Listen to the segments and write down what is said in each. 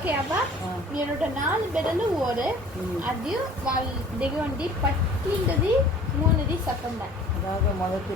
ఓకే అబ్బా నేను 4 బిడ్డలు ఓరు అది వాళ్ళ దగ్గర ఉండి పట్టింది 3ది చెప్పండి అలాగే మొదటి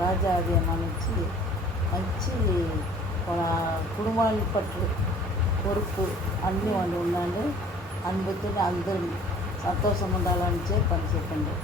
రాజా అది మనిచ్చి మంచి కుటుంబాన్ని పట్టు பொறுப்பு అన్నీ వాళ్ళు ఉండండి அன்புத்துன்னு అందరూ சந்தோஷம் ఉండాలని పని చెప్పండి.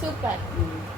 சூப்பர்.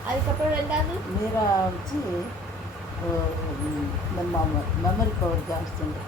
அதுக்கப்புறம் ரெண்டாவது మీరా వచ్చి మెమరీ పవర్ చేస్తుంది.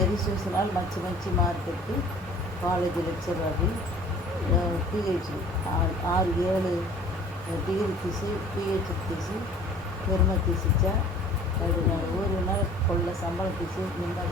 ఏది చూసినా మంచి మంచి మార్కెట్కి కాలేజీ లెక్చర్ అవి పిహెచ్డి 6-7 డిగ్రీ తీసి పిహెచ్డి తీసి పెరుమ తీసిచ్చా ఊరిన కొళ్ళ సంబళం తీసి నిండా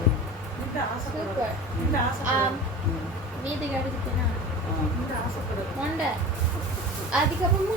வீட்டுக்கு எடுத்துட்டேனா அதுக்கப்புறம்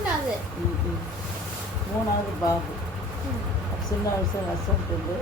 மூணாவது బాబు చిన్న వయసు వస్తుంటుంది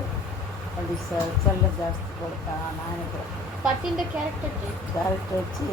అది చల్ల జాస్తి కొడుక నాయన కూడా పట్టింద క్యారెక్టర్ వచ్చి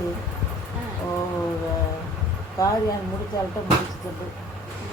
కార్యాన్ని ముడిచాలతో ముడుచుతుంది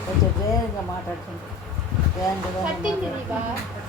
కొంచెం వేగంగా మాట్లాడుతుంది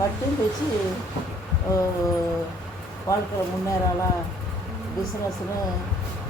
పట్టింది వచ్చి வாழ்க்கையில் முன்னேறாலா பிஸ்னஸ்னு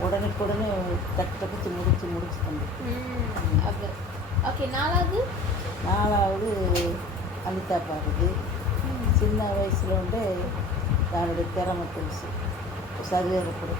உடனுக்குடனே டக்கு முடிச்சுతుంది. ஓகே நாலாவது అనితా పార్వతి చిన్న వయసులో ఉండే దాని తెరమ తెలుసు చదివేటప్పుడు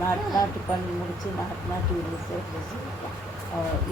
నాటి పని ముడిచి నాటి చేసి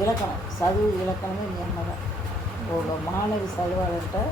ఇలకణం చదువు ఇలకణమే మీ అమ్మగా ఒక మానవి చదవాలంటే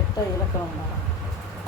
ఎట్ట ఇలకణం ఉండాలి.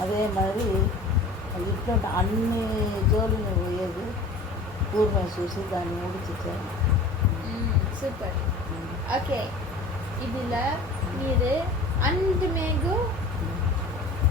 அதே மாதிரி ఇంట్లో అన్ని జోలిని పోయేది పూర్వం చూసి దాన్ని முடிச்சிச்சாங்க. சூப்பர். ఓకే இதில் మీరు అన్నిమేగు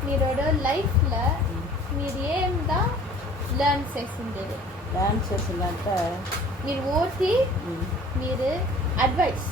మీరోட లైఫ్ల మీరు ఏందా లర్న్ చేసిందంటే మీరు ఓటి మీరు అడ్వైస్